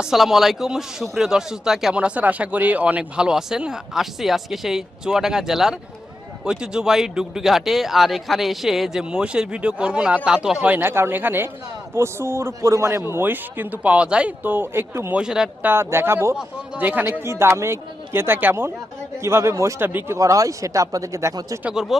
আসসালামু আলাইকুম সুপ্রিয় দর্শকতা, কেমন আছেন? আশা করি অনেক ভালো আছেন। আসছি আজকে সেই চুয়াডাঙ্গা জেলার ঐতিহ্যবাহী ডুগডুগি হাটে। আর এখানে এসে যে মহিষের ভিডিও করব না তা তো হয় না, কারণ এখানে প্রচুর পরিমাণে মহিষ কিন্তু পাওয়া যায়। তো একটু মহিষের হাটটা দেখাবো যে এখানে কি দামে, ক্রেতা কেমন, কিভাবে মহিষটা বিক্রি করা হয় সেটা আপনাদেরকে দেখানোর চেষ্টা করব।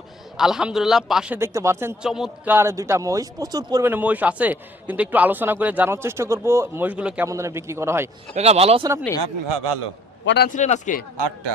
আলহামদুলিল্লাহ, পাশে দেখতে পাচ্ছেন চমৎকার দুইটা মহিষ, প্রচুর পরিমাণে মহিষ আছে, কিন্তু একটু আলোচনা করে জানার চেষ্টা করব মহিষগুলো কেমন দামে বিক্রি করা হয়। কাকা ভালো আছেন আপনি? আপনি ভালো। কটা আনছিলেন আজকে? 8টা।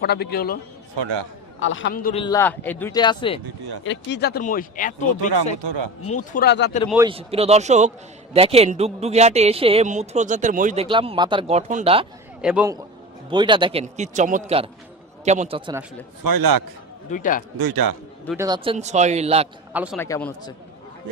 কটা বিক্রি হলো? 6টা। আলহামদুলিল্লাহ, এই দুইটাই আছে। এটা কি জাতের মহিষ? এত মুথুরা জাতের মহিষ। প্রিয় দর্শক দেখেন, ডুগডুগি হাটে এসে মুথুরা জাতের মহিষ দেখলাম। মাথার গঠনটা এবং বইটা দেখেন কি চমৎকার। কেমন চাচ্ছেন আসলে? 6 লাখ। দুইটা চাচ্ছেন 6 লাখ। আলোচনা কেমন হচ্ছে?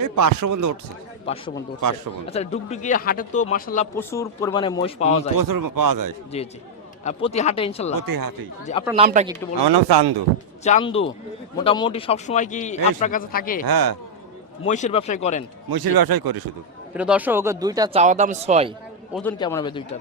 এই 500 বন্ধ উঠছে। 500 বন্ধু। 500 বন্ধ। আচ্ছা, ডুগডুগি হাটে তো মাশাআল্লাহ প্রচুর পরিমাণে মহিষ পাওয়া যায়। প্রচুর পাওয়া যায়। জি জি, প্রতি হাটে ইনশাআল্লাহ। প্রতি হাটেই। জি, আপনার নামটা কি একটু বলুন? আমার নাম চান্দু। চান্দু, মোটামুটি সব সময় কি আপনার কাছে থাকে? হ্যাঁ, মহিষের ব্যবসায় করেন? মহিষের ব্যবসায় করি শুধু। প্রিয় দর্শক, দুইটা চাওয়া দাম 6। ওজন কেমন হবে দুইটার?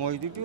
মহিষ দুটো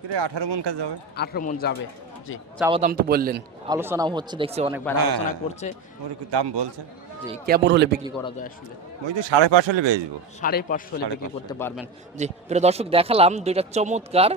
প্রায় 18 মণ কাজ যাবে। 18 মণ যাবে। জি, চাওয়া দাম তো বললেন, আলোচনাও হচ্ছে, দেখছি অনেক ভাই আলোচনা করছে। ওর দাম বলছে। জি, কেমন হলে বিক্রি করা যায় আসলে? মহিষ 5.5 হলে বেচবো। 5.5 হলে বিক্রি করতে পারবেন। জি, প্রিয় দর্শক দেখালাম দুইটা চমৎকার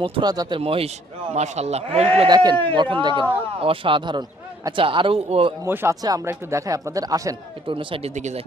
মথুরা জাতের মহিষ। মাশাআল্লাহ, মহিষগুলো দেখেন, গঠন দেখেন, অসাধারণ। আচ্ছা, আরো মহিষ আছে, আমরা একটু দেখাই আপনাদের। আসেন একটু অন্য সাইডের দিকে যাই।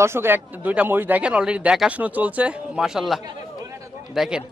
দর্শক দুইটা মহিষ দেখেন, অলরেডি দেখাশোনা চলছে। মাশাআল্লাহ, দেখেন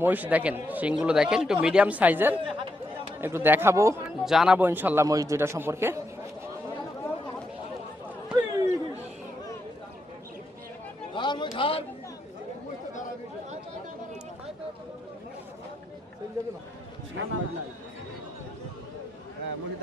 মহিষ দেখেন, শিংগুলো দেখেন, একটু মিডিয়াম সাইজের। একটু দেখাবো, জানাবো ইনশাল্লাহ মহিষ দুইটা সম্পর্কে।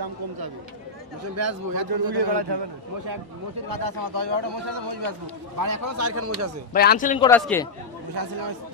দাম কম যাবে। ভাই আনছিলেন করে আজকে?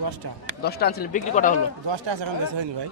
10টা। 10টা আনছিলেন, বিক্রি করা হলো? 10টা আছে, এখন বেশি হয়নি ভাই।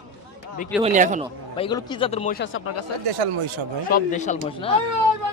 বিক্রি হয়নি এখনো? ভাই এগুলো কি জাতের মহিষ আছে আপনার কাছে? দেশাল মহিষ সব ভাই। সব দেশাল মহিষ না?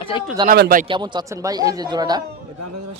আচ্ছা, একটু জানাবেন ভাই কেমন চাচ্ছেন ভাই এই যে জোড়াটা?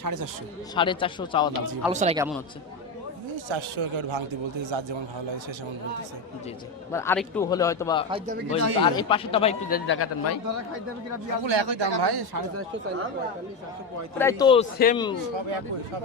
450। 450 চাওয়া দাম। আলোচনা কেমন হচ্ছে? 400 কেউ ভাঙতি বলতেছে, যার যেমন ভালো লাগে সে সেমন বলতেছে। জি জি, আর একটু হলে হয়তো বা। আর এই পাশেরটা ভাই একটু যদি দেখাতেন ভাই। এগুলো একই দাম ভাই, 450, 445, প্রায় তো সেম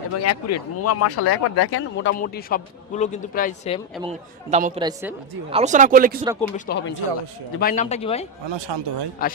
এবং অ্যাকুরেট। মাশাআল্লাহ, একবার দেখেন, মোটামুটি সবগুলো কিন্তু প্রায় সেম এবং দামও প্রায় সেম। আলোচনা করলে কিছুটা কম বেশি তো হবে ইনশাআল্লাহ। জি ভাই, নামটা কি ভাই? আমার নাম শান্ত ভাই। আর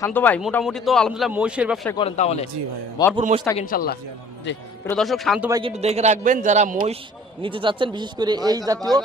শান্ত ভাই মোটামুটি তো আলহামদুলিল্লাহ মহিষের ব্যবসা করেন তাহলে? জি ভাই, ভরপুর মহিষ থাকে ইনশাআল্লাহ। জি, প্রিয় দর্শক, শান্ত ভাইকে একটু দেখে রাখবেন যারা মহিষ নিতে যাচ্ছেন, বিশেষ করে এই জাতীয়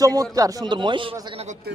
চমৎকার সুন্দর মহিষ।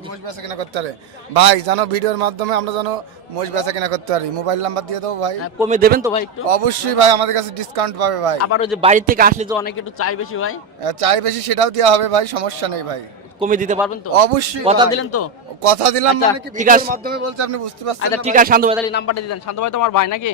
মহিষ বেচা কেনা করতে পারে ভাই, জানো ভিডিওর মাধ্যমে আমরা জানো মহিষ বেচা কেনা করতে পারি। মোবাইল নাম্বার দিয়ে দাও ভাই। কমে দেবেন তো ভাই একটু? অবশ্যই ভাই, আমাদের কাছে ডিসকাউন্ট পাবে ভাই। আবার ওই যে বাইরে থেকে আসলে তো অনেকে একটু চাই বেশি ভাই। চাই বেশি, সেটাও দেওয়া হবে ভাই, সমস্যা নেই ভাই। কমে দিতে পারবেন তো? অবশ্যই। কথা দিলেন তো? কথা দিলাম, আচ্ছা, মানে কি ঠিক ভিডিওর আছে। মাধ্যমে বলতে আপনি বুঝতে পারছেন? আচ্ছা ঠিক আছে, শান্ত ভাই তাহলে নাম্বারটা দিয়ে দেন। শান্ত ভাই তো আমার ভাই নাকি?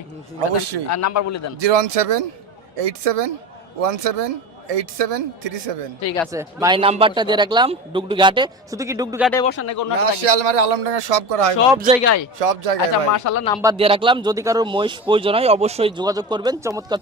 অবশ্যই। আর নাম্বার বলে দেন। 01787178737। ঠিক আছে ভাই, নাম্বারটা দিয়ে রাখলাম। ডুগডুগি ঘাটে, শুধু কি ডুগডুগি ঘাটে বসেন নাকি অন্য জায়গায়? শিয়ালমারি, আলমডাঙ্গা সব করা হয়, সব জায়গায়? সব জায়গায়। আচ্ছা মাশাআল্লাহ, নাম্বার দিয়ে রাখলাম। যদি কারো মহিষ প্রয়োজন হয় অবশ্যই যোগাযোগ করবেন।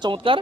চমৎকার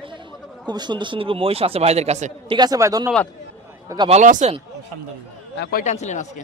খুব সুন্দর মহিষ আছে ভাইদের কাছে। ঠিক আছে ভাই, ধন্যবাদ। কাকা ভালো আছেন? আলহামদুলিল্লাহ। কয়টা আনছিলেন আজকে?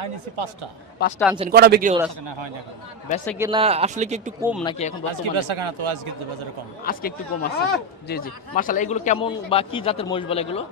আইনিছি 5টা। 5টা আনছেন। কটা বিক্রি হলো? না হয়নি এখন। বেচা কেনা আসলে কি একটু কম নাকি এখন আজকে বর্তমানে? বেচা কেনা তো আজকে বাজারে কম। আজকে একটু কম আছে। জি জি, মাশাআল্লাহ। এগুলো কেমন বা কি জাতের মহিষ বলে এগুলো?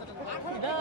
এটা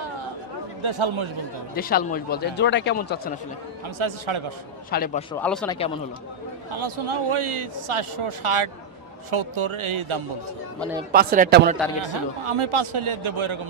দেশাল মহিষ বলতে হবে। দেশাল মহিষ বলতে। জোড়াটা কেমন চাচ্ছেন আসলে? আমি চাইছি 550। 550। আলোচনা কেমন হলো? আলোচনা ওই 460, 70 এই দাম বলছে। মানে 5-এর একটা মনে টার্গেট ছিল। আমি 5 হইলে দেবো এরকম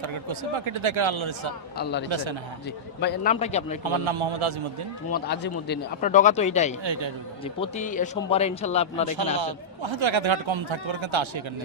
টার্গেট করছি, বাকিটা দেখে আল্লাহর ইচ্ছা। আল্লাহর ইচ্ছা। বেচে না। হ্যাঁ জি ভাই, নামটা কি আপনার? আমার নাম মোহাম্মদ আজিমউদ্দিন। মোহাম্মদ আজিমউদ্দিন। আপনার ডগা তো এইটাই? এইটাই। জি, প্রতি সোমবারে ইনশাআল্লাহ আপনার এখানে আসেন? হয়তো এক আধ ঘাট কম থাকতে পারে, কিন্তু আসি এখানে।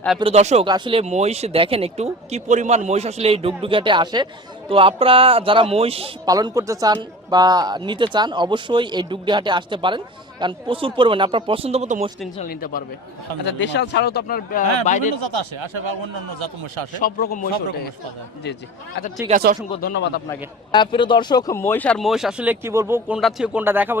প্রিয় দর্শক, আসলে মহিষ দেখেন একটু কি পরিমাণ মহিষ আসলে এই ডুগডুগিহাটে আসে। তো আপনারা যারা মহিষ পালন করতে চান বা নিতে চান অবশ্যই এই ডুগডুগিহাটে আসতে পারেন, কারণ প্রচুর পরিমাণে আপনার পছন্দ মতো মহিষ ইনশাআল্লাহ নিতে পারেন। পারবে। আচ্ছা, আলহামদুলিল্লাহ। দেশাল ছাড়াও তো আপনার হ্যাঁ, বাইরের বিভিন্ন জাত আসে বা অন্যান্য জাত মহিষ আসে, সব রকম মহিষ সব রকম ওঠে। মহিষ পাওয়া যায়। জি জি, আচ্ছা ঠিক আছে, অসংখ্য ধন্যবাদ আপনাকে। প্রিয় দর্শক, মহিষ আর মহিষ আসলে কি বলবো, কোনটা থেকে কোনটা দেখাবো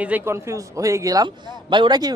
নিজেই কনফিউজ হয়ে গেলাম। ভাই ওটা কি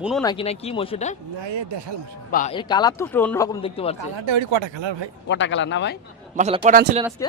বুনো নাকি না কি মহিষ এটা? না এ দেশাল মশা বাহ, এর কালার তো একটু অন্যরকম দেখতে পাচ্ছি। কালারটা ওই কটা কালার ভাই? কটা কালার না ভাই? মাশাআল্লাহ, কটা আনছিলেন আজকে?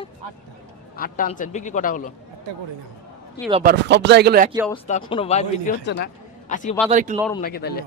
8টা আনছেন, বিক্রি কটা হলো? একটা করে না কি ব্যাপার, সব জায়গাগুলো একই অবস্থা, কোনো ভাই বিক্রি হচ্ছে না? আজকে বাজার একটু নরম নাকি তাইলে?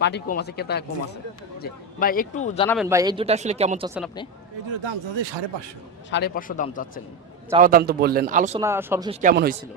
পাটি কম আছে, ক্রেতা কম আছে। জি ভাই, একটু জানাবেন ভাই, এই দুটো আসলে কেমন চাচ্ছেন আপনি? এই দুটো দাম চাচ্ছে 550। 550 দাম চাচ্ছেন, চাওয়ার দাম তো বললেন, আলোচনা সর্বশেষ কেমন হয়েছিল?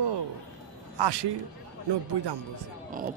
ও 80-90 দাম বলছে।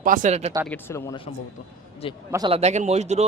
5-এর একটা টার্গেট ছিল মনে হয় সম্ভবত। জি মাশাআল্লাহ, দেখেন মহিষ দুটো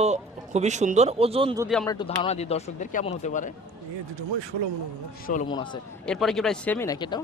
খুবই সুন্দর। ওজন যদি আমরা একটু ধারণা দিই দর্শকদের, কেমন হতে পারে? এই দুটো মই 16 মন হবে। 16 মন আছে। এরপরে কি প্রায় সেমই নাকি এটাও?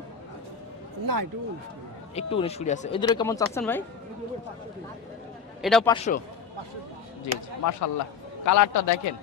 না একটু 19 করে। একটু 19-20 আছে। ওই দুটো কেমন চাচ্ছেন ভাই? এটাও 500? জি জি মাশাআল্লাহ, কালারটা দেখেন।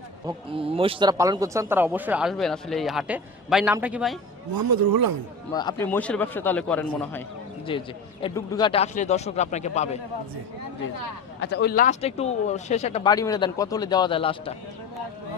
মহিষ যারা পালন করছেন তারা অবশ্যই আসবেন আসলে এই হাটে। ভাই নামটা কি ভাই? মোহাম্মদ রুহুল আমিন। আপনি মহিষের ব্যবসা তাহলে করেন মনে হয়। জি জি, এই ডুগডুগাটে আসলে দর্শকরা আপনাকে পাবে। জি জি জি। আচ্ছা, ওই লাস্ট একটু শেষ একটা বাড়ি মেরে দেন, কত হলে দেওয়া যায় লাস্টটা?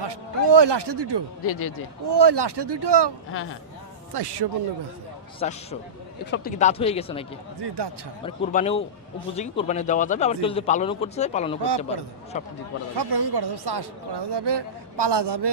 লাস্ট ওই লাস্টে দুটো, জি জি জি, ওই লাস্টে দুটো হ্যাঁ হ্যাঁ, 415 টাকা। 400। এই সব থেকে দাঁত হয়ে গেছে নাকি? জি দাঁত ছাড়া মানে কুরবানিও উপযোগী, কুরবানি দেওয়া যাবে, আবার কেউ যদি পালনও করতে চায় পালনও করতে সব পারে, করা যাবে। সব কিছু করা যাবে। সব রকম করা যাবে, চাষ করা যাবে, পালা যাবে।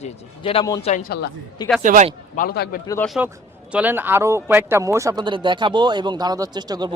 জি জি, যেটা মন চায় ইনশাল্লাহ। ঠিক আছে ভাই, ভালো থাকবেন। প্রিয় দর্শক, চলেন আরো কয়েকটা মোষ আপনাদের দেখাবো এবং ধারণা দেওয়ার চেষ্টা করব।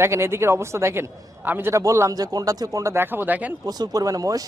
দেখেন এদিকের অবস্থা দেখেন, আমি যেটা বললাম যে কোনটা থেকে কোনটা দেখাবো, দেখেন প্রচুর পরিমাণে মোষ।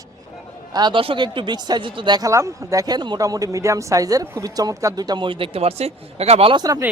দর্শক একটু বিগ সাইজের তো দেখালাম, দেখেন মোটামুটি মিডিয়াম সাইজের খুবই চমৎকার দুইটা মোষ দেখতে পাচ্ছি। কাকা ভালো আছেন আপনি?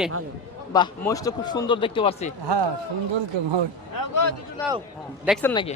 বাহ, মোষ তো খুব সুন্দর দেখতে পাচ্ছি। হ্যাঁ সুন্দর তো মই দেখছেন নাকি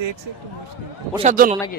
দেখছে একটু মুশকিল। পোষার জন্য নাকি?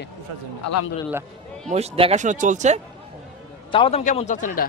আলহামদুলিল্লাহ, মোষ দেখাশোনা চলছে। চাওয়া দাম কেমন চাচ্ছেন এটা?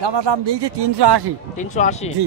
দামা দাম দিয়েছে 380। 380? জি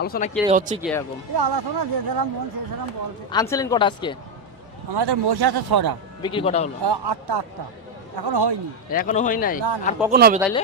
আলোচনা কি হচ্ছে কি এখন? এই আলোচনা যে যেরাম মন সে সেরাম বলছে। আনছিলেন কটা আজকে? আমাদের মহিষ আছে 6টা, বিক্রি কটা হলো? 8টা এখনো হয়নি। এখনো হয় নাই? না, না। আর কখন হবে তাইলে?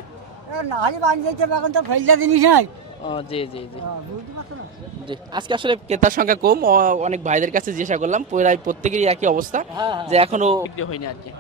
না হাজি বান যাইছে, এখন তো ফেলটা জিনিস নাই। ও জি জি জি বুঝতে পারছো না? জি, আজকে আসলে ক্রেতার সংখ্যা কম। অনেক ভাইদের কাছে জিজ্ঞাসা করলাম, প্রায় প্রত্যেকেরই একই অবস্থা হ্যাঁ, যে এখনো বিক্রি হয়নি আর কি।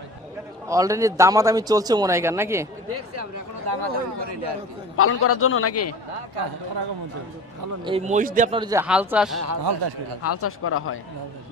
অলরেডি দামাদামি চলছে মনে হয় কেন নাকি? পালন করার জন্য নাকি? এই মহিষ দিয়ে আপনার যে হাল চাষ, হাল চাষ করা হয়।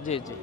জি জি,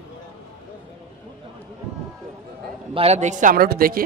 ভাইরা দেখছে, আমরা একটু দেখি।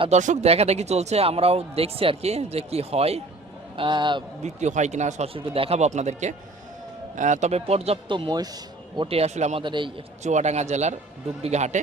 আর দর্শক দেখা দেখি চলছে, আমরাও দেখছি আর কি যে কি হয়, বিক্রি হয় কিনা সরাসরি দেখাবো আপনাদেরকে। তবে পর্যাপ্ত মহিষ ওঠে আসলে আমাদের এই চুয়াডাঙ্গা জেলার ডুগডুগি হাটে।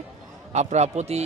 আপনারা প্রতি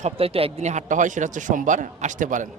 সপ্তাহে তো একদিনই হাটটা হয়, সেটা হচ্ছে সোমবার, আসতে পারেন।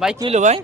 ভাই কি হলো ভাই?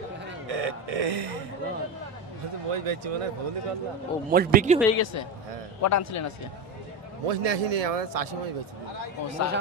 ও মোষ বিক্রি হয়ে গেছে? কটা আনছিলেন আজকে? মোষ নিয়ে আসিনি, আমাদের চাষি মোষ বেচি।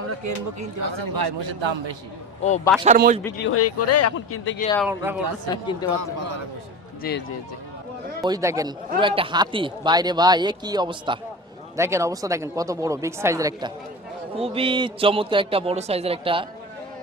আমরা কিনবো, কিনতে পারছি না ভাই, মোষের দাম বেশি। ও বাসার মোষ বিক্রি হয়ে করে এখন কিনতে গিয়ে এখন কিনতে পারছেন। জি জি জি, ওই দেখেন পুরো একটা হাতি বাইরে ভাই, এ কি অবস্থা দেখেন, অবস্থা দেখেন কত বড়, বিগ সাইজের একটা, খুবই চমৎকার একটা বড় সাইজের একটা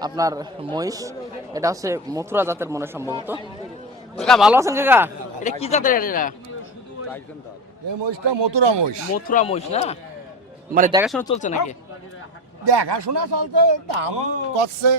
আপনার মহিষ। এটা হচ্ছে মথুরা জাতের মনে হয় সম্ভবত। কাকা ভালো আছেন কাকা? এটা কি জাতের? এটা এই মহিষটা মথুরা মহিষ। মথুরা মহিষ না? মানে দেখাশোনা চলছে নাকি? দেখাশোনা চলতে, দাম করছে,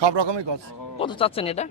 সব রকমই করছে। কত চাচ্ছেন এটা?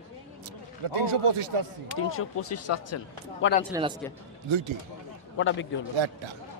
325 চাচ্ছি। 325 চাচ্ছেন। কটা আনছিলেন আজকে? দুইটি, কটা বিক্রি হলো?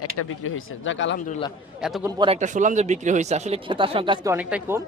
একটা বিক্রি হয়েছে, যাক আলহামদুলিল্লাহ। এতক্ষণ পরে একটা শুনলাম যে বিক্রি হয়েছে। আসলে ক্রেতার সংখ্যা আজকে অনেকটাই কম,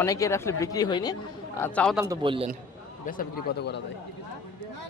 অনেকের আসলে বিক্রি হয়নি। আর চাওয়া দাম তো বললেন, বেচা বিক্রি কত করা যায়?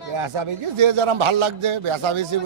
বেচা বেচি যে যেরকম ভাল লাগছে, বেচা বেচি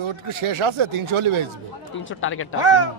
শেষ আছে 300 হলে বেচবে। 300 টার্গেটটা।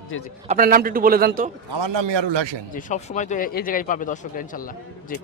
জি জি, আপনার নামটা একটু বলে দেন তো। আমার নাম মিয়ারুল হোসেন। জি, সব সময় তো এই জায়গায় পাবে দর্শকরা ইনশাল্লাহ। জি,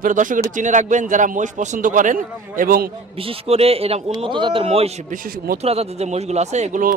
প্রিয় দর্শক একটু চিনে রাখবেন যারা মহিষ পছন্দ করেন, এবং বিশেষ করে এরকম উন্নত জাতের মহিষ, বিশেষ মথুরা জাতের যে মহিষগুলো আছে, এগুলো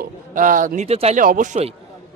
নিতে চাইলে অবশ্যই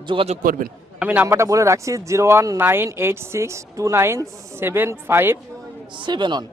যোগাযোগ করবেন। আমি নাম্বারটা বলে রাখছি 01986297571।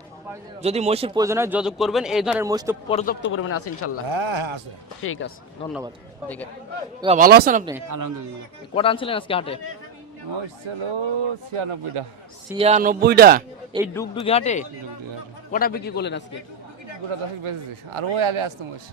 যদি মহিষের প্রয়োজন হয় যোগাযোগ করবেন। এই ধরনের মহিষ তো পর্যাপ্ত পরিমাণে আছে ইনশাল্লাহ। হ্যাঁ হ্যাঁ আছে। ঠিক আছে, ধন্যবাদ। দেখে ভালো আছেন আপনি? আলহামদুলিল্লাহ। কটা আনছিলেন আজকে হাটে? মোষ ছিল 96টা। 96টা এই ডুগডুগি হাটে? কটা বিক্রি করলেন আজকে? গোটা 10 বেঁচেছে। আর ওই আলে আসতো মোষ।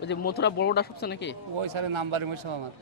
ওই যে মথুরা বড়টা সবচেয়ে নাকি? ওই সারে নাম্বারে মোষ আমার।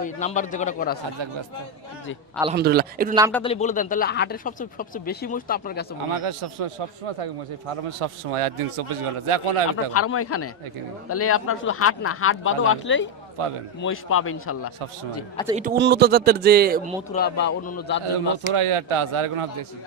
ওই নাম্বার যে কটা করা আছে? আর যাক ব্যস্ত। জি আলহামদুলিল্লাহ। একটু নামটা তাহলে বলে দেন, তাহলে হাটের সবচেয়ে বেশি মোষ তো আপনার কাছে মনে হয়। আমার কাছে সবসময় থাকে মোষ। এই ফার্মে সবসময় একদিন 24 ঘন্টা যখন আমি আপনার ফার্মও এখানে? এখানে তাহলে আপনার শুধু হাট না, হাট বাদও আসলেই পাবেন মহিষ পাবে ইনশাল্লাহ সবসময়। জি। আচ্ছা, একটু উন্নত জাতের যে মথুরা বা অন্যান্য জাত যেগুলো আছে, মথুরাই একটা আছে, আর কোনো দেশি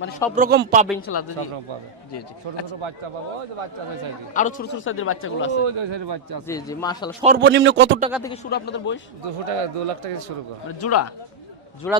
মানে সব রকম পাবে ইনশাল্লাহ যদি- সব রকম পাবে। জি জি। ছোট ছোট বাচ্চা পাবো, ওই যে বাচ্চা আছে সাইডে। আরো ছোট ছোট সাইজের বাচ্চাগুলো আছে। ওই যে সাইডে বাচ্চা আছে। জি জি মাশাআল্লাহ। সর্বনিম্ন কত টাকা থেকে শুরু আপনাদের বয়স? 200 টাকা 2 লাখ টাকা শুরু কর। মানে জোড়া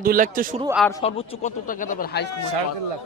2 লাখ থেকে শুরু, আর সর্বোচ্চ কত টাকা তারপর হাইস্ট? 3.5 লাখ।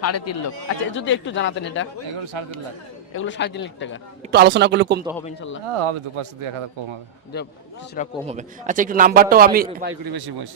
3.5 লাখ। আচ্ছা, যদি একটু জানাতেন এটা। এগুলো 3.5 লাখ। এগুলো 3.5 লাখ টাকা। একটু আলোচনা করলে কম তো হবে ইনশাল্লাহ। হ্যাঁ হবে, 2-5 কম হবে। যে কিছুটা কম হবে। আচ্ছা, একটু নাম্বারটাও আমি পাইকুড়ি বেশি মোষ।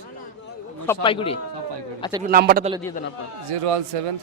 সব পাইকুড়ি। সব পাইকুড়ি। আচ্ছা, একটু নাম্বারটা তাহলে দিয়ে দেন আপনার। 017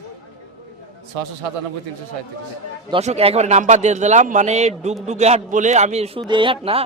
697 337। দর্শক একবারে নাম্বার দিয়ে দিলাম, মানে ডুগডুগে হাট বলে আমি শুধু এই হাট না,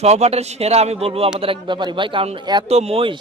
সব হাটের সেরা আমি বলবো আমাদের এক ব্যাপারী ভাই, কারণ এত মহিষ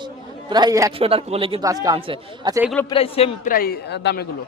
প্রায় 100টার কোলে কিন্তু আজকে আনছে। আচ্ছা, এগুলো প্রায় সেম প্রায় দাম এগুলো?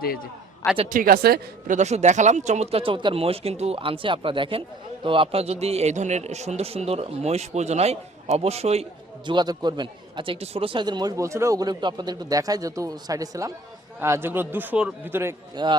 জি জি। আচ্ছা ঠিক আছে, প্রিয় দর্শক দেখালাম চমৎকার চমৎকার মহিষ কিন্তু আনছে, আপনারা দেখেন। তো আপনারা যদি এই ধরনের সুন্দর সুন্দর মহিষ প্রয়োজন হয় অবশ্যই যোগাযোগ করবেন। আচ্ছা, একটু ছোটো সাইজের মহিষ বলছিল, ওগুলো একটু আপনাদের একটু দেখায়, যেহেতু সাইডে ছিলাম, যেগুলো 200-র ভিতরে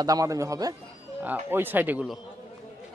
দামাদামি হবে ওই সাইডেগুলো।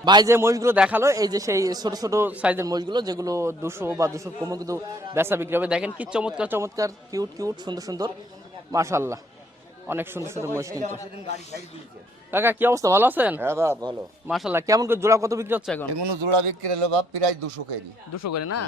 ভাই যে মহিষগুলো দেখালো, এই যে সেই ছোট ছোট সাইজের মহিষগুলো, যেগুলো 200 বা 200 কমও কিন্তু বেচা বিক্রি হবে। দেখেন কি চমৎকার চমৎকার কিউট কিউট সুন্দর সুন্দর, মাশাআল্লাহ অনেক সুন্দর সুন্দর মহিষ কিন্তু। কাকা কি অবস্থা, ভালো আছেন? হ্যাঁ বাপ ভালো। মাশাআল্লাহ। কেমন করে জোড়া কত বিক্রি হচ্ছে এখন? এগুলো জোড়া বিক্রি হলো বাপ প্রায় 200 কেজি 200 করে না?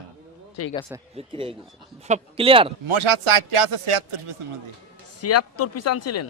ঠিক আছে, বিক্রি হয়ে গেছে। সব ক্লিয়ার। মশা 4টি আছে 76 পিসের মধ্যে। 76 পিস আনছিলেন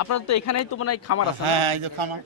আপনারা? তো এখানেই তো মনে হয় খামার আছে। হ্যাঁ, এই যে খামার।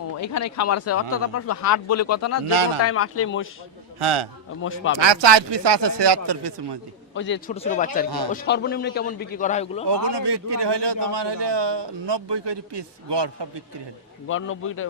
ও, এখানেই খামার আছে, অর্থাৎ আপনার শুধু হাট বলে কথা না, যে না, কোনো না। টাইম আসলে মোষ হ্যাঁ, পাবে। আর 4 পিস আছে 76 পিসের মধ্যে। ওই যে ছোট ছোট বাচ্চা আর কি, ও সর্বনিম্ন কেমন বিক্রি করা হয় ওগুলো? ওগুলো বিক্রি হইলো তোমার হইলো 90 করে পিস গড় সব বিক্রি হইলো। গড়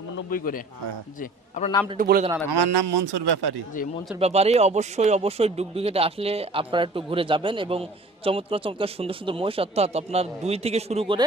90 করে। হ্যাঁ। জি, আপনার নামটা একটু বলে দেন। আর আমার নাম মনসুর ব্যাপারী। জি, মঞ্চের ব্যাপারে অবশ্যই অবশ্যই ডুগডুগিতে আসলে আপনারা একটু ঘুরে যাবেন, এবং চমৎকার চমৎকার সুন্দর সুন্দর মহিষ, অর্থাৎ আপনার 2 থেকে শুরু করে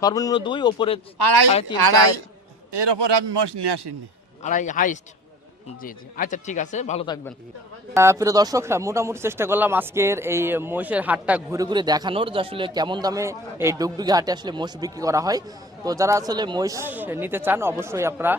সর্বনিম্ন 2, ওপরে 3.5 আড়াই এর উপর আমি মোষ নিয়ে আসিনি। 2.5 হাইস্ট। জি জি। আচ্ছা ঠিক আছে, ভালো থাকবেন। প্রিয় দর্শক, মোটামুটি চেষ্টা করলাম আজকের এই মহিষের হাটটা ঘুরে ঘুরে দেখানোর, যে আসলে কেমন দামে এই ডুগডুগি হাটে আসলে মহিষ বিক্রি করা হয়। তো যারা আসলে মহিষ নিতে চান অবশ্যই আপনারা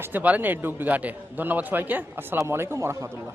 আসতে পারেন এই ডুগডুগি হাটে। ধন্যবাদ সবাইকে। আসসালামু আলাইকুম ওয়া রাহমাতুল্লাহ।